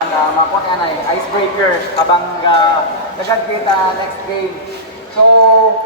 Makuha ka na icebreaker habang nagad kita next game. So,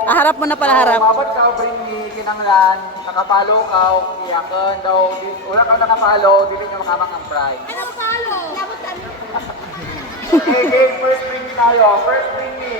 Harap mo na pala, harap. mabot ka, bring me, kinanglan, nakapalo ka, iyakan daw, wala kang nakapalo, dili nyo makamang ang prize. Ano palo? Labot kami. Okay, game, first bring me tayo. First bring me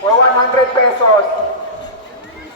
for 100 pesos.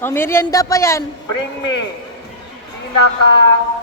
O, merienda pa yan. Bring me, pinaka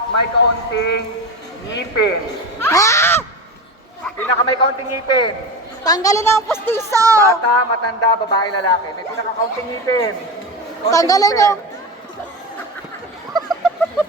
may kaunting ngipin. Ah! Pinaka may kaunting ngipin. Tanggalin na ang postiso. Bata, matanda, babae, lalaki. May pinaka-kaunting ngipin. Kaunting Tanggalin ngipin. nyo.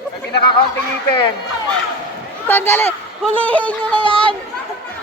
May pinaka-kaunting ngipin. Tanggalin. Hulihin nyo na yan.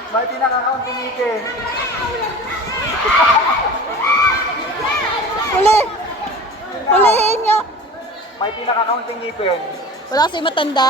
May pinaka-kaunting ngipin. Huli. Hulihin nyo. May pinaka-kaunting ngipin. Wala kasi matanda.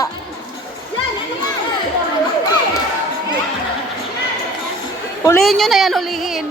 Hulihin nyo na yan, hulihin.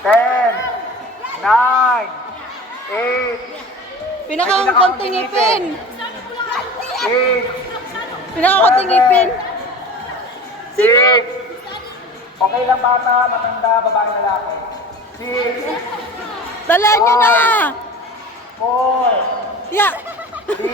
10, 9, 8, Pinakakunting ngipin. 8, Pinakakunting ngipin. 6. Okay lang bata, matanda, babae, lalaki. 6, Dala nyo na. 4, Ya. 3, 2,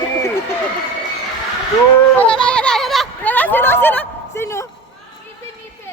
Ayan na, ayan na, ayan na. Ayan na, sino, sino? Sino?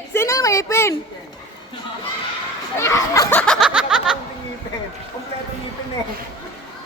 Sino yung may ipin? pinaka-kaunting ngipin. Kompleto ngipin eh.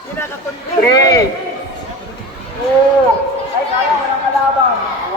Pinaka-kaunting. 3, 2, ay kaya, walang kalaban. 1,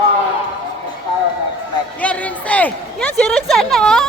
tayo, next. Yan, Rinse. Yan, si Rinse na, oh.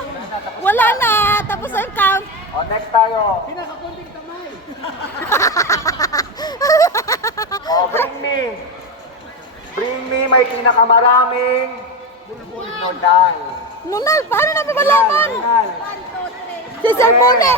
Wala na. Tapos ang count. O, next tayo. Pinaka-kaunting kamay. O, bring me. Bring me, may pinakamaraming nunal. Nunal, paano namin malaman? Nunal. Si Sir Mune.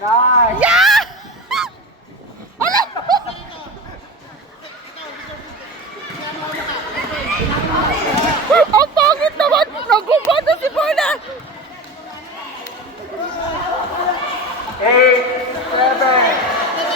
9, Yeah! Wala! Ang pangit naman! Nagumba na si Muna! 8, 7,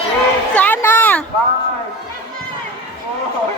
6, Sana! 5, 4,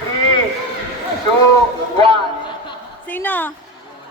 3, 2, 1. Sino?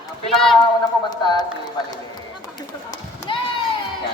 Ang pinakaunang pumunta si Malili.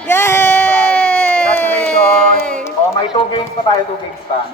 Yay! Congratulations! O, may 2 games pa tayo, 2 games pa.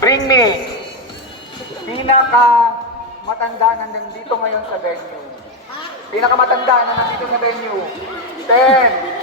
Bring me! Pinaka matanda na nandito ngayon sa venue. Pinaka matanda na nandito sa venue. 10,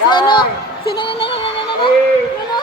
9, Sino? Sino? Sino?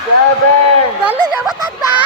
7, Dali niya matanda!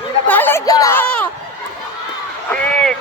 Dali niyo na! 6,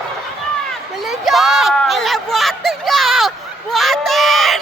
Dali niyo! Ay, buhatin niyo! Buhatin!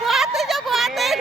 Buhatin niyo, buhatin!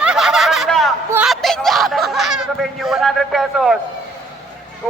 Pinakamatanda! Buhatin niyo! Pinakamatanda na nandito sa venue, 100 pesos. 2,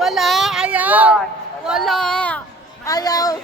Wala, ayaw! Wala! Ayaw!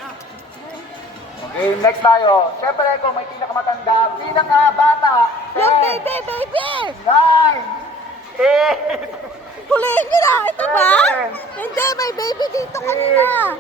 Okay, next tayo. Siyempre kung may pinakamatanda, pinakabata. Yung 10, baby, baby! 9, 8, Hulihin niyo na! Ito ba? Seven. Hindi, may baby dito kanina!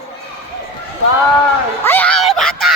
5, Ayaw! May bata!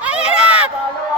Ayan na!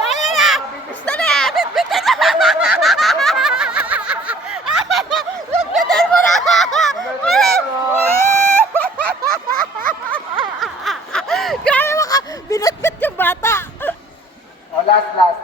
Ayan na! Gusto na! Bitbitin na! Bitbitin mo na! Grabe mo ka! Binitbit yung bata! O, last.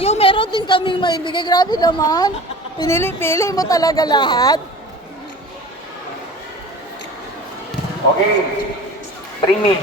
Yung meron din kaming maibigay. Grabe naman. Pinili-pili mo talaga lahat. Okay, bring me.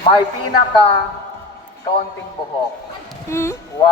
May pinaka kaunting buhok. 1, 10,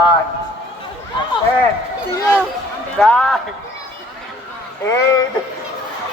Sino? 9, 8,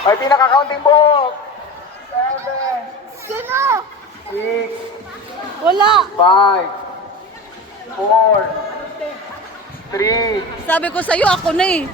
may pinaka-kaunting buhok. 7, Sino? 6, Wala. 5, 4, 3, Sabi ko sa'yo, ako na eh.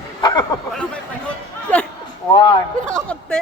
1. Pinakakunti.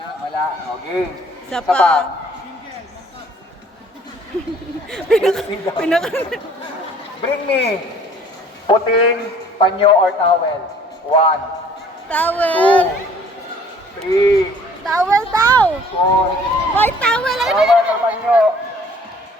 Wala. Okay. Isa pa. Bring me puting panyo or towel. 1, Towel. 2, 3, Towel daw. 4, May towel. Ano towel or panyo.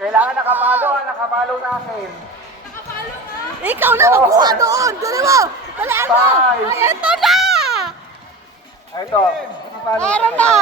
Kailangan nakapalo sa akin. Ikaw na magkuha doon. Dali mo. Dali ano? Bye. Ay, ito na! Ito, nakapalo Meron kayo. na.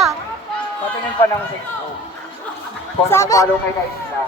Patingin pa ng Facebook. Kung Sabi- nakapalo kay Kaisla.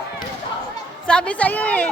Sabi sa'yo eh.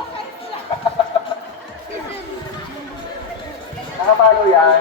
Nakapalo yan.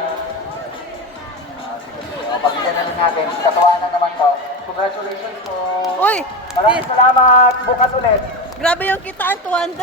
Pagkita na rin natin. Katawanan naman to. Congratulations po. Uy, Maraming salamat. Bukas ulit. grabe yung kitaan, 200.